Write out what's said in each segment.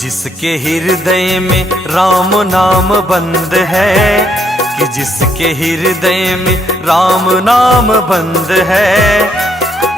जिसके हृदय में राम नाम बंद है, कि जिसके हृदय में राम नाम बंद है,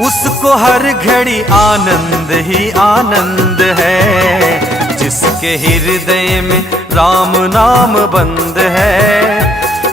उसको हर घड़ी आनंद ही आनंद है। जिसके हृदय में राम नाम बंद है,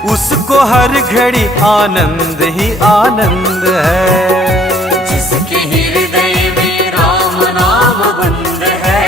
उसको हर घड़ी आनंद ही आनंद है। जिसके हृदय में राम नाम बंद है,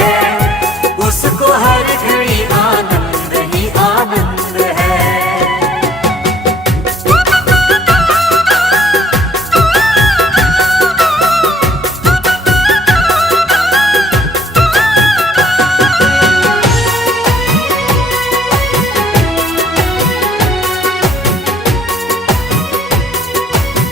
उसको हर घड़ी आनंद ही आनंद है।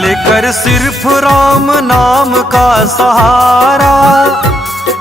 लेकर सिर्फ राम नाम का सहारा,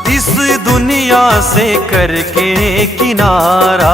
इस दुनिया से करके किनारा।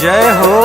जय हो।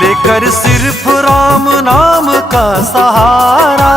लेकर सिर्फ राम नाम का सहारा,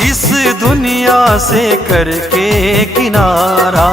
इस दुनिया से करके किनारा।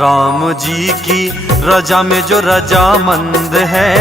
राम जी की रजा में जो रजामंद है,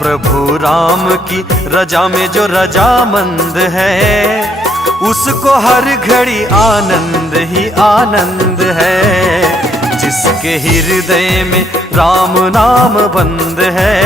प्रभु राम की रजा में जो रजामंद है, उसको हर घड़ी आनंद ही आनंद है। जिसके हृदय में राम नाम बंद है,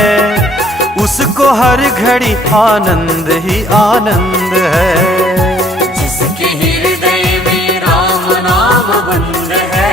उसको हर घड़ी आनंद ही आनंद है। जिसके हृदय में राम नाम बंद है,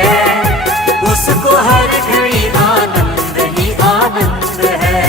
उसको हर घड़ी आनंद ही आनंद है।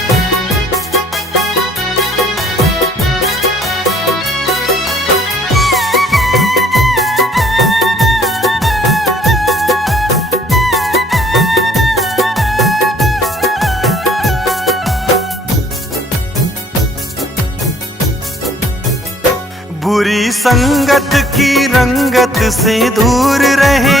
बुरी संगत की रंगत से दूर रहे,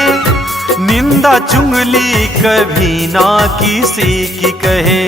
निंदा चुगली कभी ना किसी की कहे।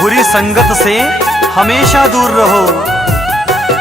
बुरी संगत से हमेशा दूर रहो,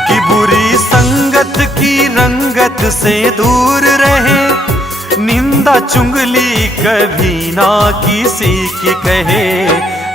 कि बुरी संगत की रंगत से दूर रहे, निंदा चुगली कभी ना किसी की कहे।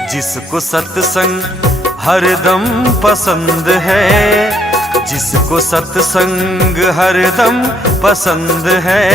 जिसको सत्संग हरदम पसंद है, जिसको सत्संग हरदम पसंद है,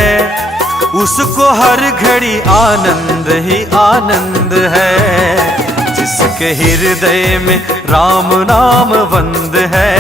उसको हर घड़ी आनंद ही आनंद है। जिसके हृदय में राम नाम बंद है,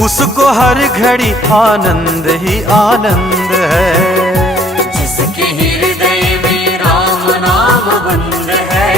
उसको हर घड़ी आनंद ही आनंद है। जिसके हृदय में राम नाम बंद है,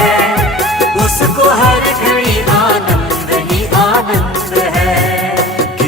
उसको हर घड़ी आनंद ही आनंद है।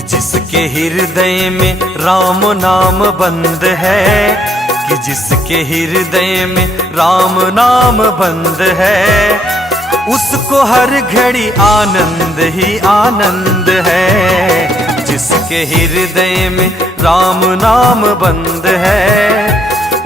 जिसके हृदय में राम नाम बंद है, कि जिसके हृदय में राम नाम बंद है, उसको हर घड़ी आनंद ही आनंद है। जिसके हृदय में राम नाम बंद है,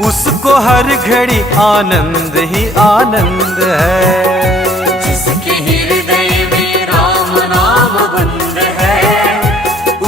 उसको हर घड़ी आनंद ही आनंद है। जिसके हृदय में राम नाम बंद है,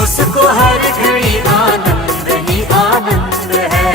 उसको हर घड़ी आनंद ही आनंद है।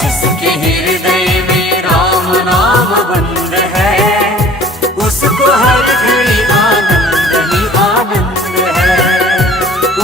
जिसके हृदय में राम नाम बंद है, उसको हर घड़ी आनंद ही आनंद है।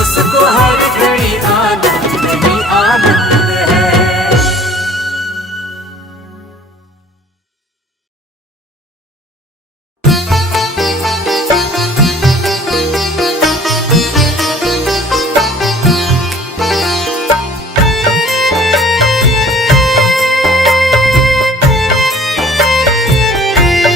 उसको हर घड़ी आनंद ही आनंद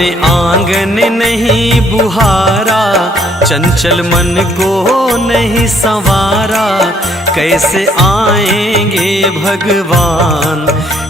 अपने आंगन नहीं बुहारा, चंचल मन को नहीं संवारा, कैसे आएंगे भगवान,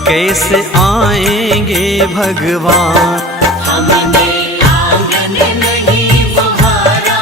कैसे आएंगे भगवान। हमने आंगन नहीं बुहारा,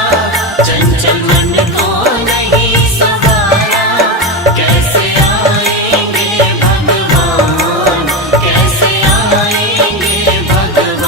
चंचल मन को नहीं संवारा, कैसे आएंगे भगवान, कैसे आएंगे भगवान।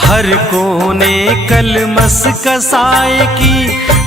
हर कोने कलमस कसाए की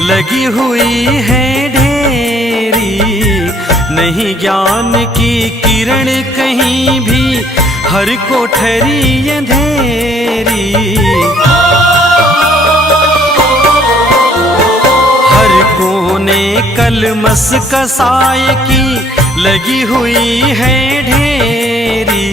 लगी हुई है ढेरी, नहीं ज्ञान की किरण कहीं भी, हर कोठरी अंधेरी। हर कोने कलमस कसाए की लगी हुई है ढेरी,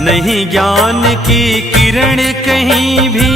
नहीं ज्ञान की किरण कहीं भी,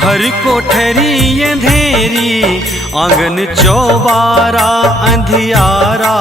हर कोठरी अंधेरी। आंगन चौबारा अंधियारा,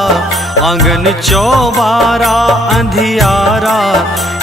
आंगन चौबारा अंधियारा,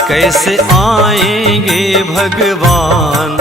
कैसे आएंगे भगवान,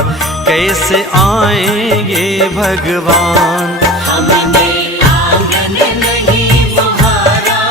कैसे आएंगे भगवान। हमने आंगन नहीं बुहारा,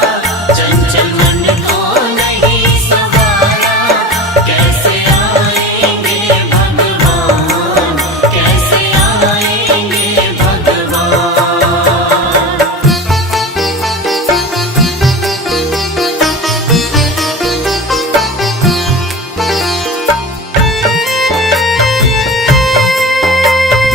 चंचल मन को नहीं संवारा, कैसे आएंगे भगवान, कैसे आएंगे भगवान।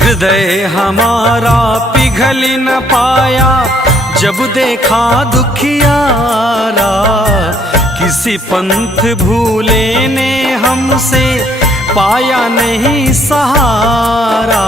हृदय हमारा पिघल न पाया, जब देखा दुखियारा, किसी पंथ भूले ने हमसे पाया नहीं सहारा।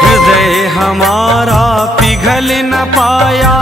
हृदय हमारा पिघल न पाया,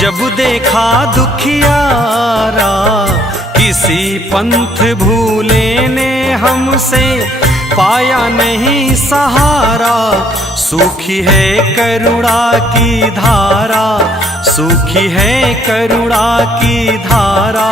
जब देखा दुखियारा, किसी पंथ भूले ने हमसे पाया नहीं सहारा। सूखी है करुणा की धारा, सूखी है करुणा की धारा,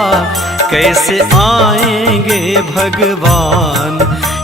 कैसे आएंगे भगवान,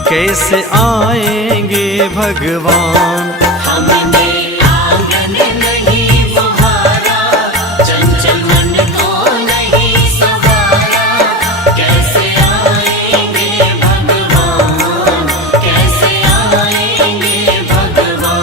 कैसे आएंगे भगवान। हमने आंगन नहीं बुहारा, चंचल मन को नहीं संवारा, कैसे आएंगे भगवान, कैसे आएंगे भगवान।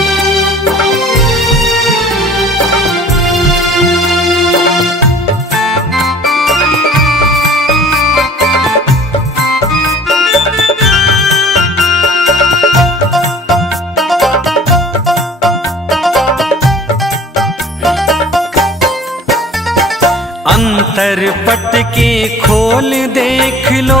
अंतर पट के खोल देख लो,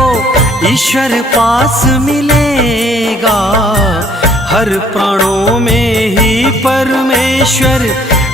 ईश्वर पास मिलेगा, हर प्राणों में ही परमेश्वर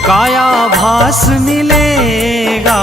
काया भास मिलेगा।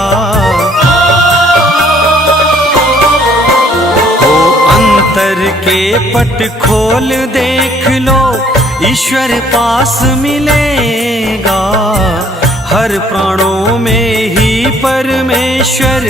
ओ अंतर के पट खोल देख लो, ईश्वर पास मिलेगा, हर प्राणों में ही परमेश्वर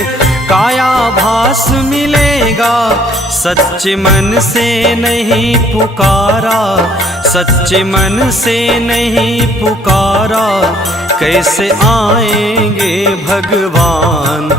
काया भास मिलेगा। सच्चे मन से नहीं पुकारा, सच्चे मन से नहीं पुकारा, कैसे आएंगे भगवान,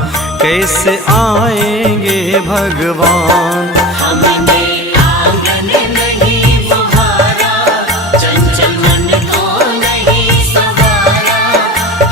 कैसे आएंगे भगवान। हमने आंगन नहीं बुहारा, चंचल मन को नहीं संवारा,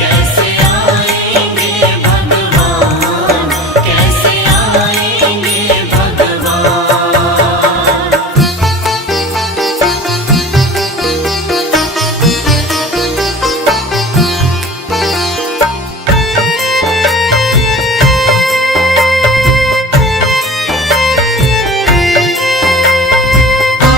कैसे आएंगे भगवान, कैसे आएंगे भगवान।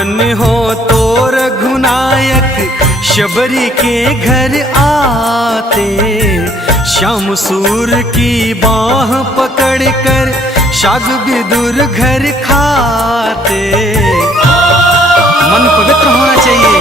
मन हो तो रघुनायक शबरी के घर आते, श्याम सूर की बाह पकड़ कर शाग विदुर घर खाते। मन पवित्र होना चाहिए।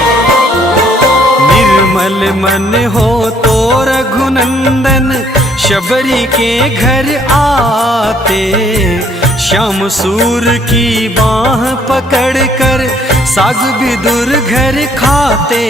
निर्मल मन हो तो रघुनंदन शबरी के घर आते, श्याम सूर की बाह पकड़ कर साग विदुर घर खाते।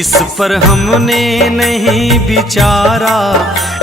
इस पर हमने नहीं विचारा,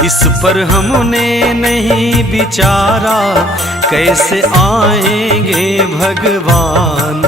इस पर हमने नहीं विचारा, कैसे आएंगे भगवान,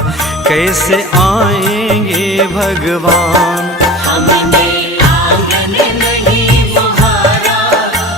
कैसे आएंगे भगवान। हमने आंगन नहीं बुहारा,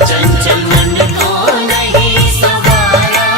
चंचल मन को नहीं सवारा,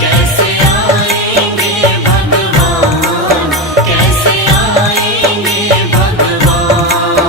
कैसे आएंगे भगवान, कैसे आएंगे भगवान,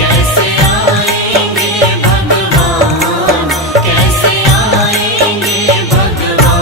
कैसे आएंगे भगवान, कैसे आएंगे भगवान।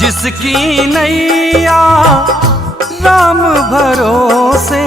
जिसकी नैया राम भरोसे,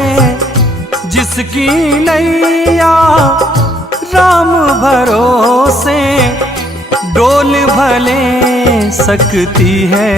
जिसकी नैया राम भरोसे, डोल भले सकती है,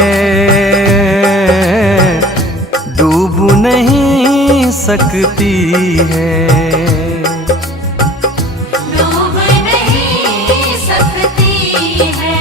डूब नहीं सकती है। डूब नहीं सकती है।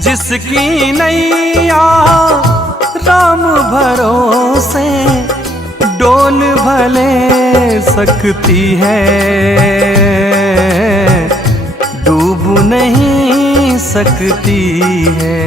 जिसकी नैया राम भरोसे, डोल भले सकती है, डूब नहीं सकती है।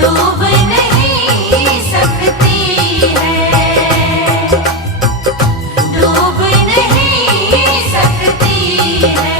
डूब नहीं सकती है, डूब नहीं सकती है।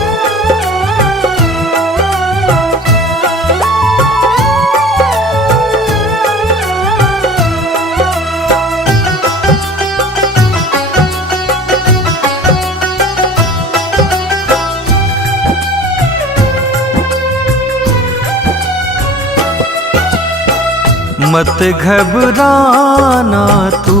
मत घबराना तू,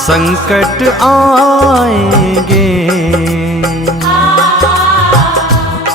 संकट आएंगे,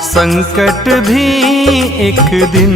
संकट भी एक दिन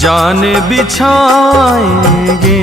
जान बिछाएंगे।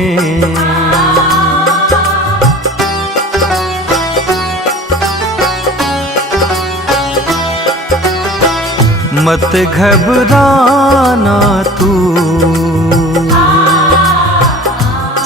मत घबराना तू,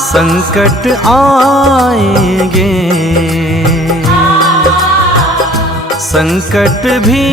संकट आएंगे, संकट भी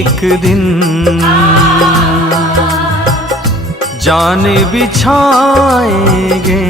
एक दिन जान बिछाएंगे।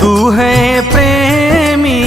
तू है प्रेमी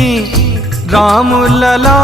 राम लला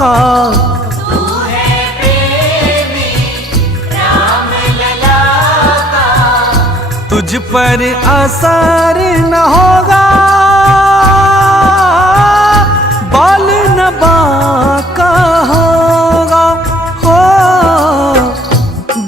का, तुझ पर असर न होगा, बाल न बाका होगा। हो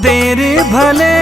देर भले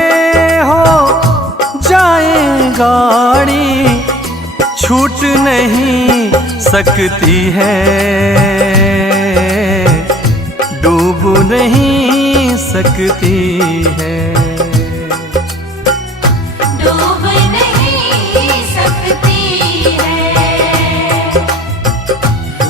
हो जाए गाड़ी, छूट नहीं सकती है, डूब नहीं सकती है। डूब नहीं सकती है,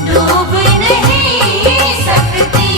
डूब नहीं सकती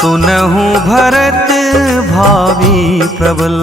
सुनहु भरत भावी प्रबल,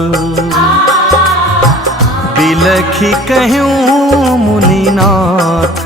बिलखी कहूँ मुनिनाथ।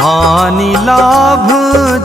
हानि लाभ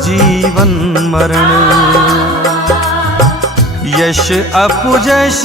जीवन मरण, यश अपजश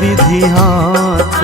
विधि हाथ।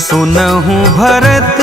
सुनहु भरत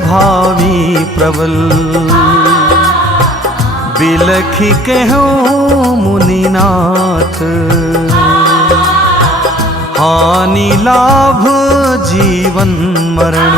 भावी प्रबल, बिलखी कहूँ मुनिनाथ। हानि लाभ जीवन मरण,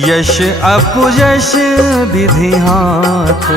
यश अपयश विधि हाथ।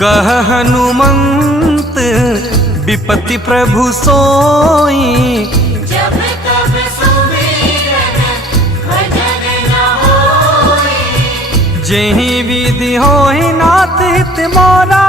कह हनुमंत विपत्ति प्रभु सोई, जब तब सुमिरन भजन न होई। जेहि विधि होई नाथ हित मोरा,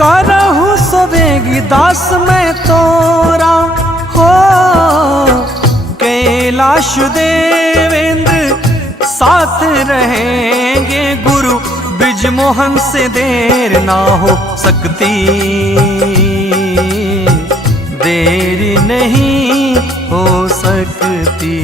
करहु सवेगी दास मैं तोरा। हो कैलाश देवेंद्र साथ रहेंगे, गुरु ब्रिजमोहन से देर ना हो सकती। देर नहीं हो सकती,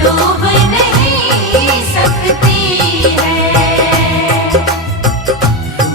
डूब नहीं सकती है,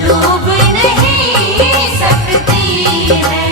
डूब नहीं सकती है।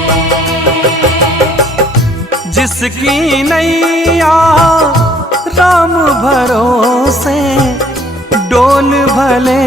जिसकी नैया राम भरोसे, डोल भले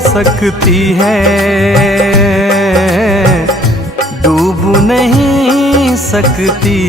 सकती है। डूब नहीं सकती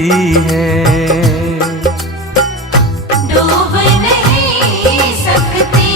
है, डूब नहीं सकती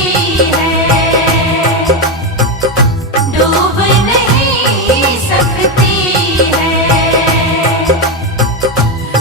है, डूब नहीं सकती है,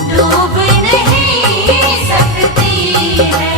डूब नहीं सकती है।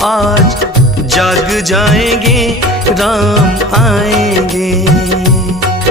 आज जाग जाएंगे, राम आएंगे।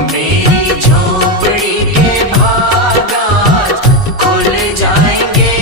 मेरी झोपड़ी के भाग आज खुल जाएंगे,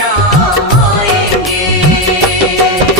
राम आएंगे।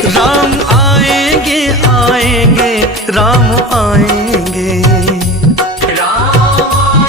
राम आएंगे, आएंगे, राम आएंगे। राम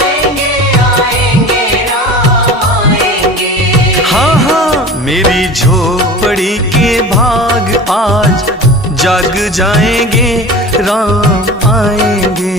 आएंगे, आएंगे, राम आएंगे। हाँ हाँ, मेरी झोपड़ी के भाग आज जाग जाएंगे, राम आएंगे।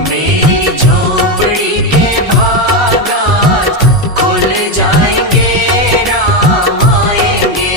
मेरी झोपड़ी के भाग आज खुल जाएंगे, राम आएंगे।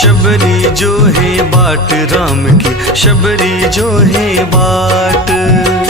शबरी जो है बाट राम की, शबरी जो है बाट।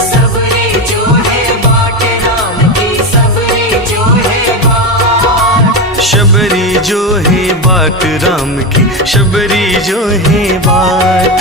सबरी जो है बाट राम की, सबरी जो है बाट। शबरी जो है बाट राम की, शबरी जो है बाट।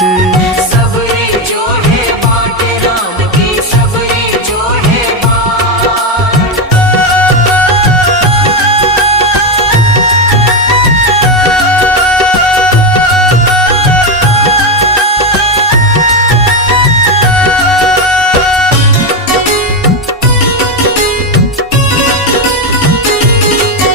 सबरी जो है बाट राम की, सबरी जो है बाट।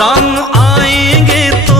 राम आएंगे तो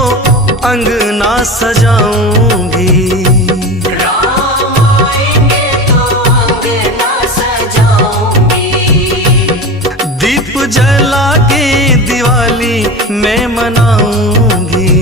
अंगना सजाऊंगी। राम आएंगे तो अंगना सजाऊंगी। दीप जला के दिवाली मैं मनाऊंगी।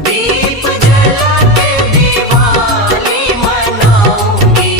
दीप जला के दिवाली मनाऊंगी।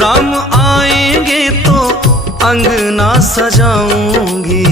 राम आएंगे तो अंगना सजाऊंगी।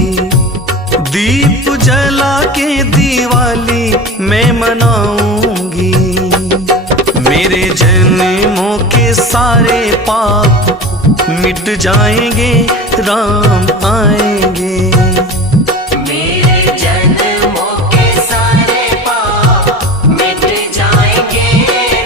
दीप जला के दिवाली मैं मनाऊंगी। मेरे जन्मों के सारे पाप मिट जाएंगे, राम आएंगे। मेरे जन्मों के सारे पाप मिट जाएंगे,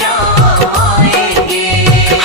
राम आएंगे।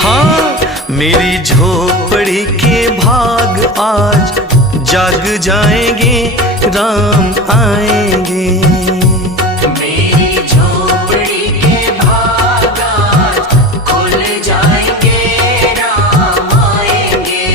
हाँ, मेरी झोपड़ी के भाग आज जाग जाएंगे, राम आएंगे। मेरी झोपड़ी के भाग आज खुल जाएंगे, राम आएंगे।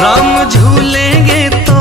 राम झूलेंगे तो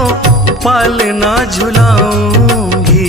पालना झुलाऊंगी।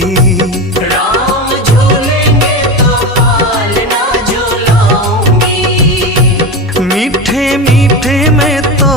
राम झूलेंगे तो पालना झूलाऊंगी। मीठे मीठे मैं तो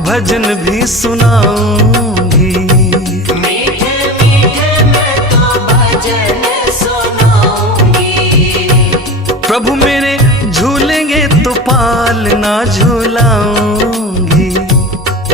भजन भी सुनाऊंगी। मीठे मीठे मैं तो भजन सुनाऊंगी। प्रभु मेरे झूलेंगे तो पालना झूलाऊंगी।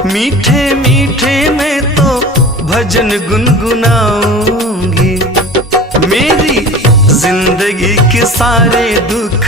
मीठे मीठे मैं तो भजन गुनगुनाऊंगी। मेरी जिंदगी के सारे दुख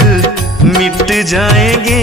मिट जाएंगे,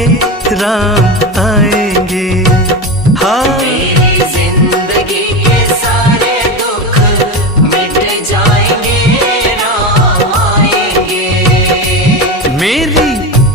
राम आएंगे। हाँ, मेरी जिंदगी के सारे दुख मिट जाएंगे, राम आएंगे। मेरी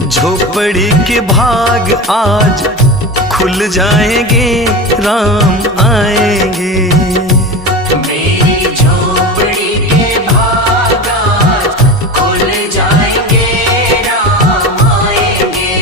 झोपड़ी के भाग आज खुल जाएंगे, राम आएंगे। मेरी झोपड़ी के भाग आज खुल जाएंगे, राम आएंगे।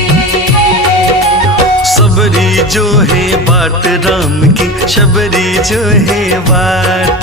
सबरी जो है बाट राम की, शबरी जो है बाट।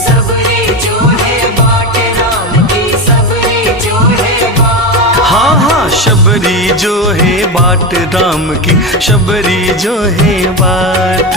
सबरी जो है बाट राम की, सबरी जो है बाट। हाँ हाँ, शबरी जो है बाट राम की, शबरी जो है बाट।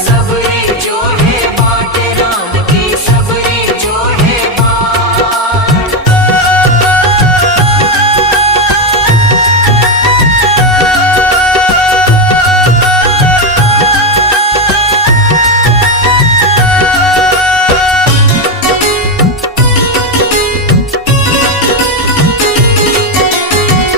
सबरी जो है बाट राम की, सबरी जो है बाट।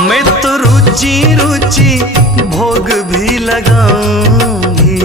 मैं तो रुचि रुचि भोग भी लगाऊंगी।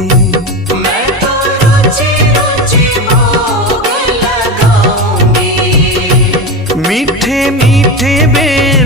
मैं तो रुचि रुचि भोग लगाऊंगी। मीठे मीठे बेर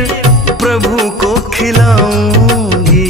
प्रभु को खिलाऊंगी।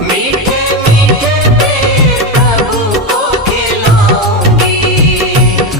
मीठे मीठे बेर प्रभु को खिलाऊंगी।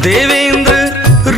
देवेंद्र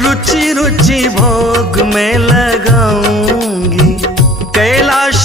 रुचि रुचि भोग मैं लगाऊंगी। कैलाश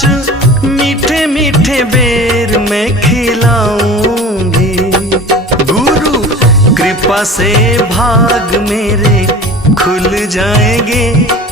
मीठे मीठे बेर मैं खिलाऊंगी। गुरु कृपा से भाग मेरे खुल जाएंगे,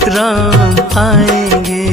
राम आएंगे।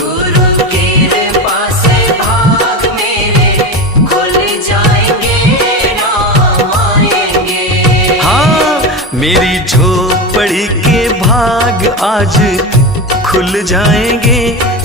गुरु की कृपा से भाग मेरे खुल जाएंगे, राम आएंगे। हाँ, मेरी झोपड़ी के भाग आज खुल जाएंगे,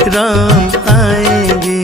राम आएंगे।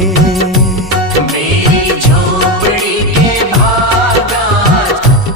मेरी झोपड़ी के भाग आज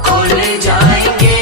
खुल जाएंगे,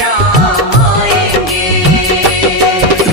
राम आएंगे।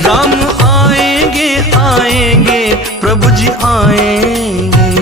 राम आएंगे आएंगे, प्रभु जी आएंगे।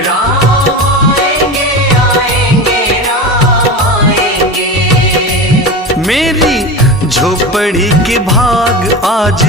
राम आएंगे आएंगे, राम आएंगे। मेरी झोपड़ी के भाग आज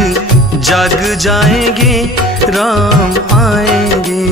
जाग जाएंगे, राम आएंगे।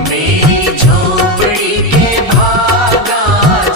मेरी झोपड़ी के भाग आज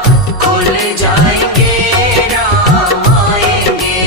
खुल जाएंगे, राम आएंगे।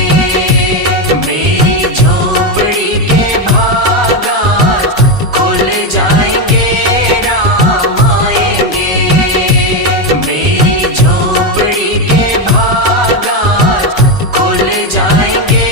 मेरी झोपड़ी के भाग आज खुल जाएंगे, राम आएंगे। मेरी झोपड़ी के भाग आज खुल जाएंगे,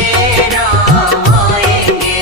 राम आएंगे।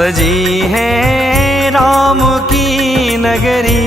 सजी है राम की नगरी,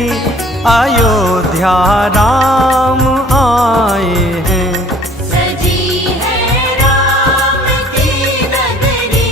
अयोध्या राम आए हैं। सजी है राम की नगरी,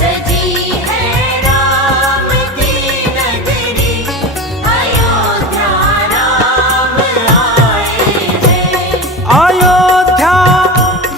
सजी है राम की नगरी, अयोध्या राम आए हैं। अयोध्या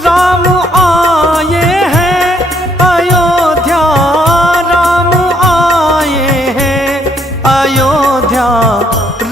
राम आए हैं, अयोध्या राम आए हैं, अयोध्या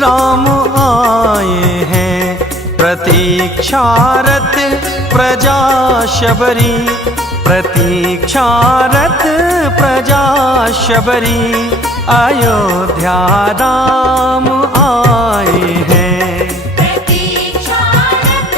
राम आए हैं। प्रतीक्षारत प्रजा शबरी, प्रतीक्षारत प्रजा शबरी, अयोध्या राम आए हैं। प्रतीक्षारत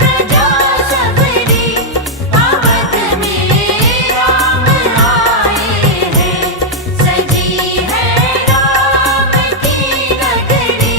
प्रजा शबरी, अवध में राम आए हैं। सजी है राम की नगरी,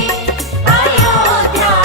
अयोध्या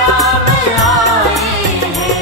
राम आए हैं।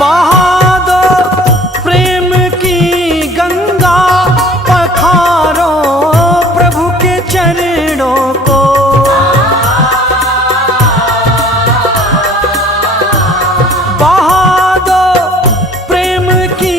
बहा दो प्रेम की गंगा, पखारो प्रभु के चरणों को। बहा दो प्रेम की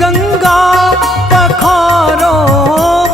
गंगा, पखारो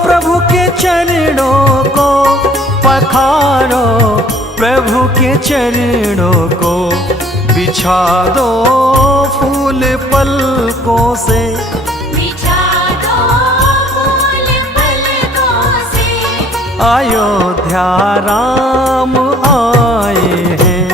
प्रभु के चरणों को, पखारो प्रभु के चरणों को। बिछा दो फूल पलकों से, बिछा दो फूल पलकों से, अयोध्या राम आए हैं।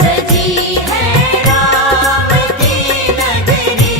सजी है राम की नगरी,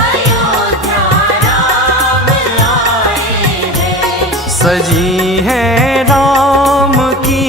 अयोध्या राम आए हैं। सजी है राम की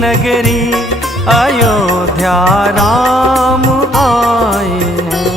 नगरी, अयोध्या राम आए हैं।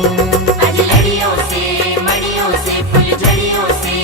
अजलड़ियों से मड़ियों से फुलझड़ियों से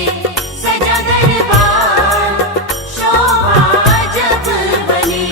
सजा दरबार, शोभा जब बनी।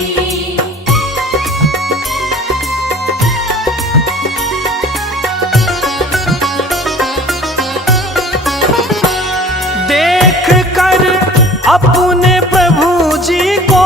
देख कर अपने प्रभु जी को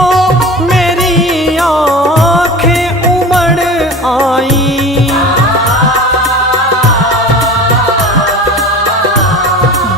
मेरी आंखें उमड़ आई।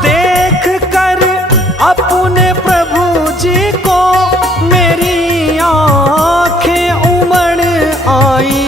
देख कर अपने प्रभु जी को मेरी आंखें उमड़ आई,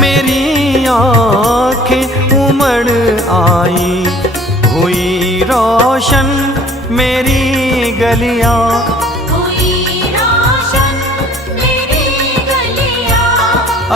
मेरी आंखें उमड़ आई। हुई रोशन मेरी गलियां, हुई रोशन मेरी गलियां,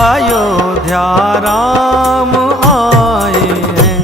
अयोध्या राम आए हैं।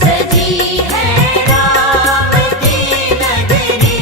सजी है राम की नगरी,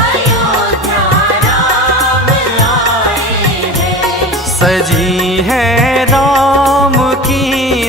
अयोध्या राम आए हैं। सजी है राम की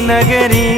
नगरी,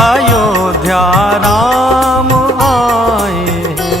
अयोध्या राम आए हैं।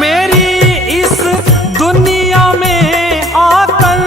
मेरी इस दुनिया में आकर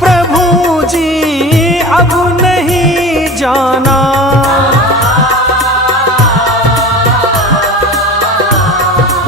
प्रभु जी अब नहीं जाना।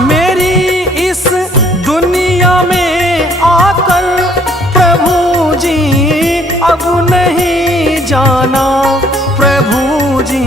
मेरी इस दुनिया में आकर प्रभु जी अब नहीं जाना, प्रभु जी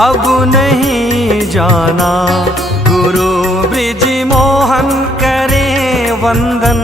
अब नहीं जाना। गुरु ब्रिज मोहन करे वंदन,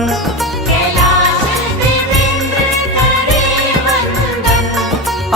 कैलाश देवेंद्र करे वंदन,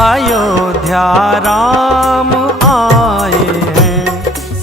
अयोध्या राम आए हैं।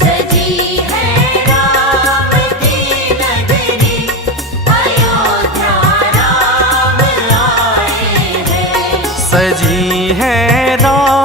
सजी है राम की नगरी, अयोध्या राम आए हैं। सजी है राम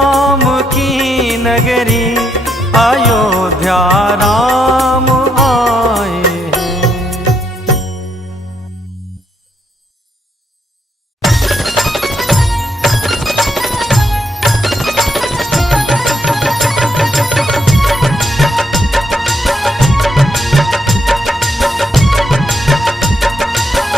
नगरी अयोध्या राम आए हैं।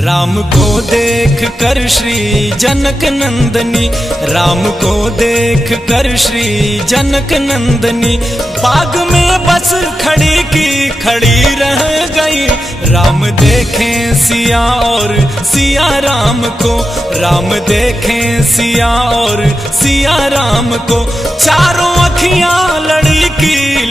राम को देख कर श्री जनक नंदनी, राम को देख कर श्री जनक नंदनी, बाग में बस खड़ी की खड़ी रह गई। राम देखें सिया और सिया राम को, राम देखें सिया और सिया राम को, चारों अखियां लड़ी की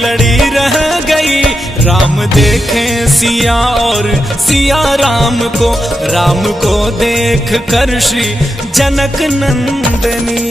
लड़ी रह गई। राम देखें सिया और सिया राम को, राम को देख कर श्री जनक नंदनी।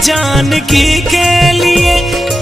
जानकी के लिए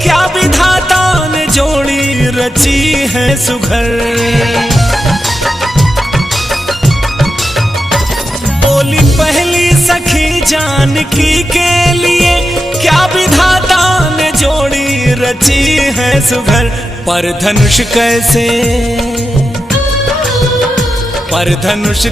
क्या विधाता ने जोड़ी रची है सुघर। बोली पहली सखी जानकी के लिए क्या विधाता ने जोड़ी रची है सुघर। पर धनुष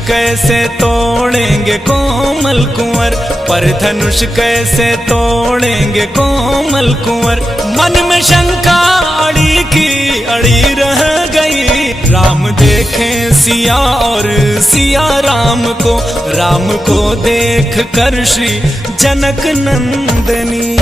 कैसे तोड़ेंगे कोमल कुंवर, पर धनुष कैसे तोड़ेंगे कोमल कुंवर। मन में शंका अड़ी की अड़ी रह गई। राम देखें सिया और सिया राम को, राम को देख कर श्री जनक नंदनी।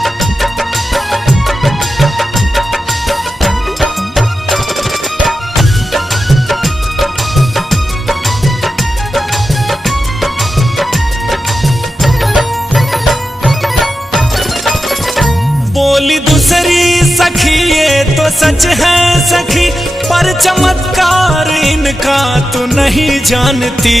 बोली दूसरी सखी ये तो सच है सखी, पर चमत्कार इनका तो नहीं जानती।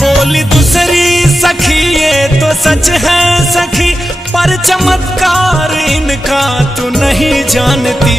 बोली दूसरी सखी ये तो सच है सखी, पर चमत्कार इनका तो नहीं जानती।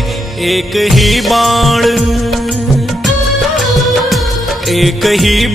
एक ही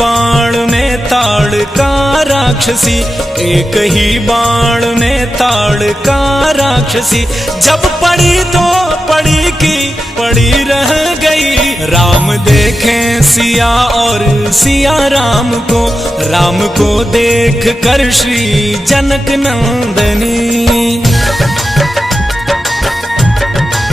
बाण में ताड़ का राक्षसी, एक ही बाण में ताड़ का राक्षसी। जब पड़ी तो पड़ी की पड़ी रह गई। राम देखें सिया और सिया राम को, राम को देख कर श्री जनक नंदनी।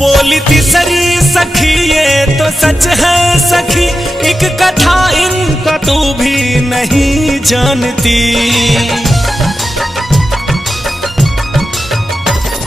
बोली तीसरी सखी ये तो सच है सखी, एक कथा इनका तू भी नहीं जानती।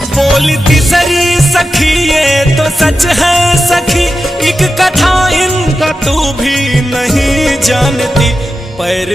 बोली तीसरी सखी ये तो सच है सखी, एक कथा इनका तू भी नहीं जानती। पैर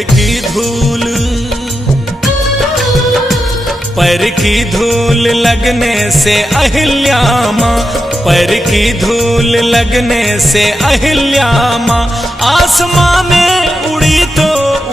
की धूल लगने से अहिल्या माँ, पैर की धूल लगने से अहिल्या माँ आसमां में उड़ी तो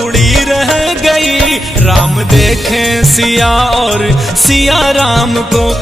उड़ी रह गई। राम देखें सिया और सिया राम को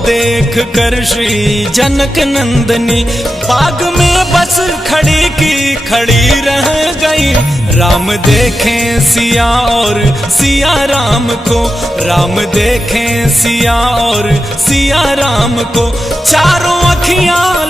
देख कर श्री जनक नंदनी। बाग में बस खड़ी की खड़ी रह गई। राम देखें सिया और सिया राम को, राम देखें सिया और सिया राम को, चारों अखियां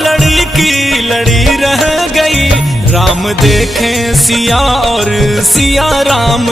राम देखें सिया और सिया राम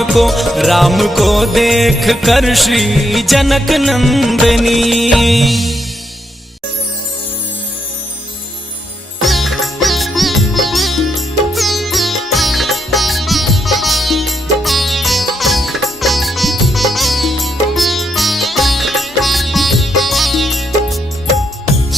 को देख कर श्री जनक नंदनी।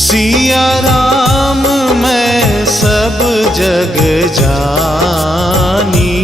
सिया राम मैं सब जग जानी,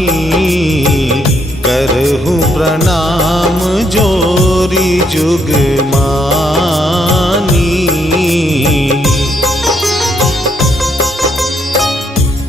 करहूँ प्रणाम जोरी जुग मानी।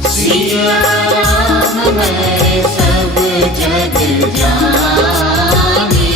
सिया राम मैं सब जग जानी,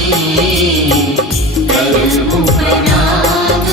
करहूँ प्रणाम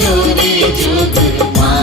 जोरी जुग मानी।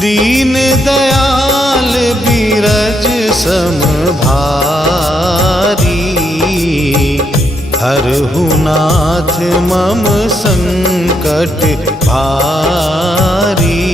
दीन दयाल बीरज सम भारी, हरहु नाथ मम संकट भारी।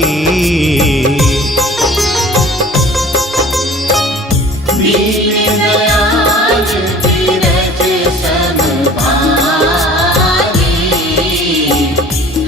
दीन दयाल बीरज सम भारी,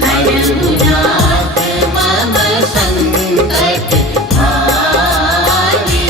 हरहु नाथ मम संकट भारी।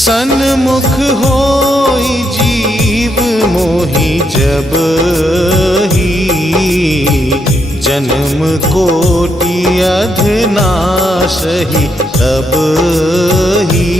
सन्मुख होई जीव मोहि जब ही, जन्म कोटि अधनासहि तब ही।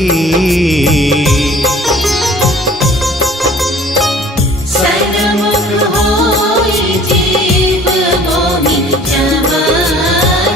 सन्मुख होई जीव मोहि जब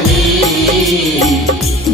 ही,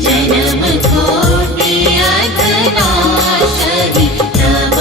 जन्म कोटि अधनासहि तब ही।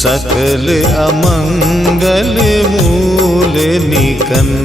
सकल अमंगल मूल निकंदन।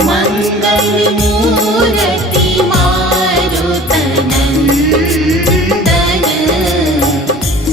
मंगल मूर्ति मारुतनंदन,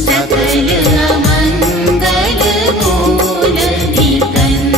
सकल अमंगल मूल निकंदन।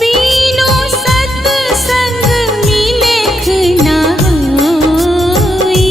बीनो सत्संग मिलेख न होई,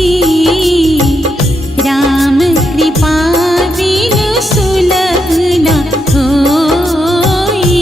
राम कृपा बिनु सुलभ न होई।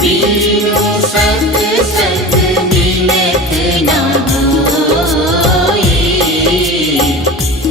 बीनु सत्संग मिलेख न होई,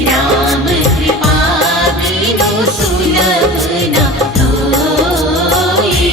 राम कृपा बिनु सुलभ न होई।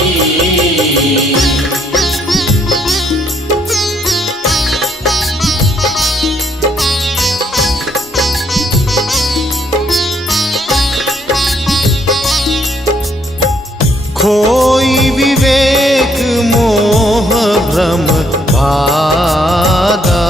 खोई विवेक मोह भ्रम भागा,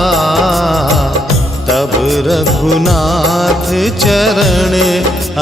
तब रघुनाथ चरण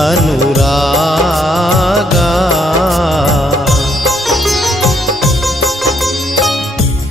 अनुरागा।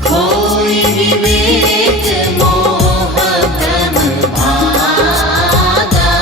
खोई विवेक मोह भ्रम भागा,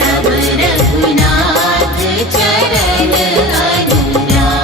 तब रघुनाथ चरण अनुरागा।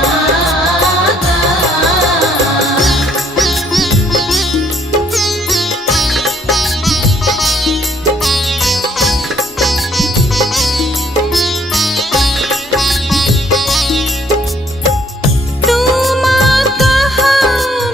तुमा कहा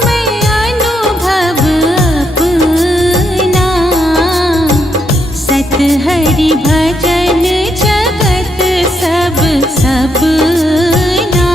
मैं अनुभव अपना, सत हरि भजन जगत सब सपना।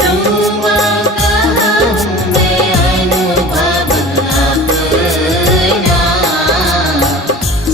तुम कहूँ मैं अनुभव अपना,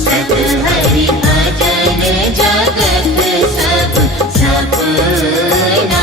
सत हरि भजन जगत सब सपना।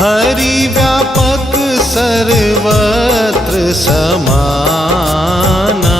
हरि व्यापक सर्वत्र समाना,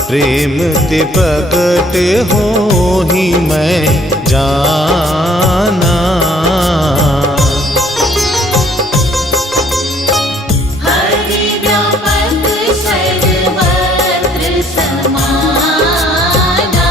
प्रेम ते प्रकट होहि मैं जाना। हरि व्यापक सर्वत्र समाना,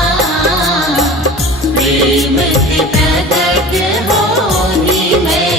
प्रेम से प्रकट होहि मैं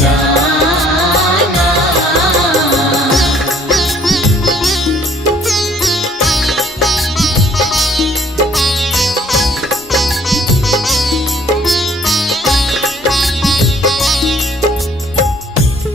जाना।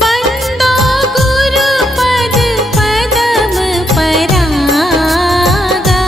बंदो गुरु पद पदम परागा,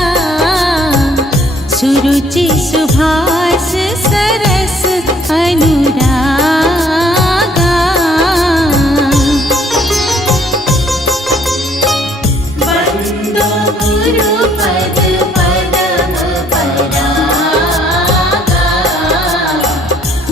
सुरुचि सुभाष सरस अनुरागा। बंदो गुरु पद पदम परागा,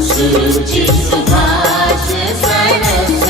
सुरुचि सुभाष सरस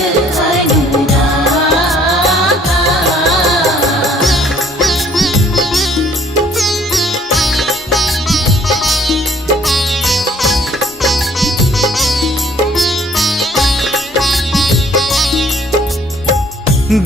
अनुरागा।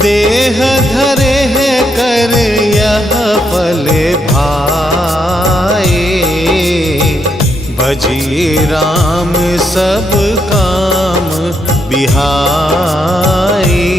देह धरे है कर यह फल भाए, भजिए राम सब काम बिहाई।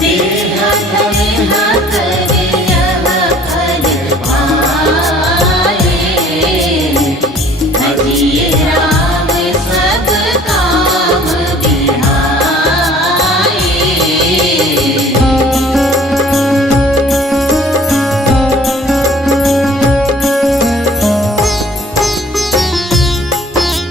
देह धरे कर यह फल भाए, भजिए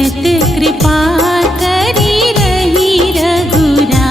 भजत कृपा करी रही रघुराई।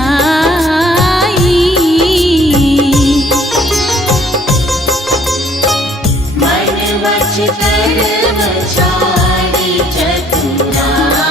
मन वच कर्म छाड़ी चतुराई,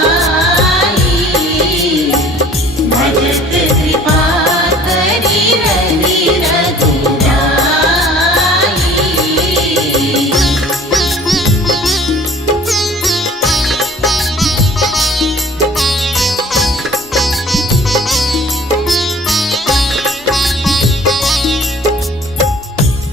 भजत कृपा करी रही रघुराई।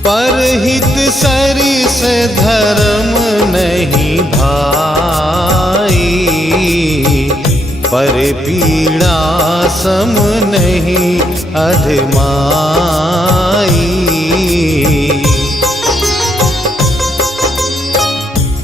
परहित सरिस धर्म नहीं भाई, पर पीड़ा सम नहीं अधमाई।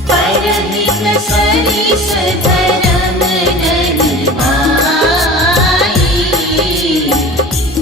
परहित सरिस धर्म नहीं भाई,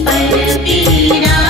पर पीड़ा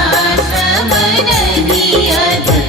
सम नहीं अधमाई।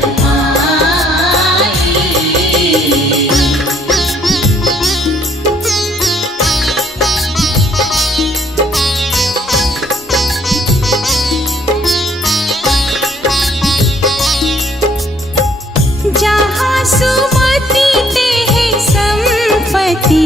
जहाँ सुमति तेह संपत्ति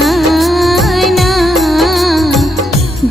आना,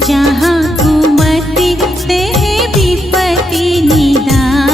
जहाँ कुमति तेह विपत्ति निदाना।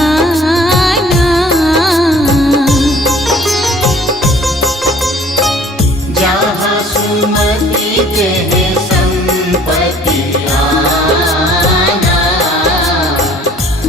जहाँ सुमति तेह संपत्ति आना,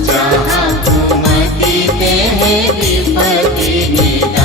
जहाँ कुमति तेह विपत्ति निदाना।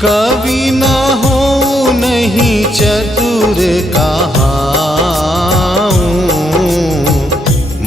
कवि न हो नहीं चतुर कहाऊं,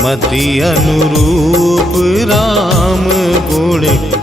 मति अनुरूप राम गुण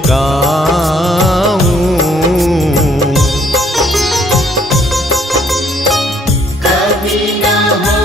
गाऊं। कभी न हो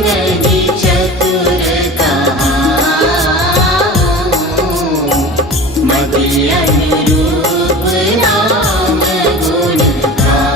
नहीं चतुर कहाऊं, मति अनुरूप राम गुण गाऊं।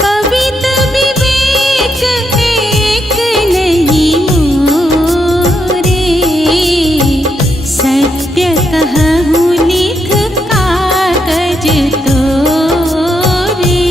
कवित विवेक एक नहीं मोरे, सत्य कहूँ लिख कागज तोरे।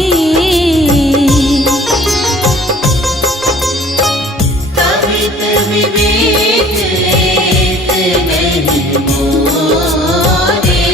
कवित विवेक एक नहीं मोरे,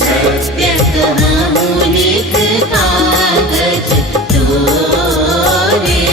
सत्य कहूँ लिख कागज तोरे।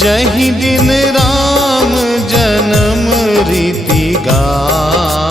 जही दिन राम जन्म रीति गावही,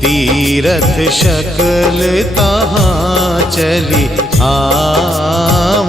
तीरथ शकल तहाँ चली आव।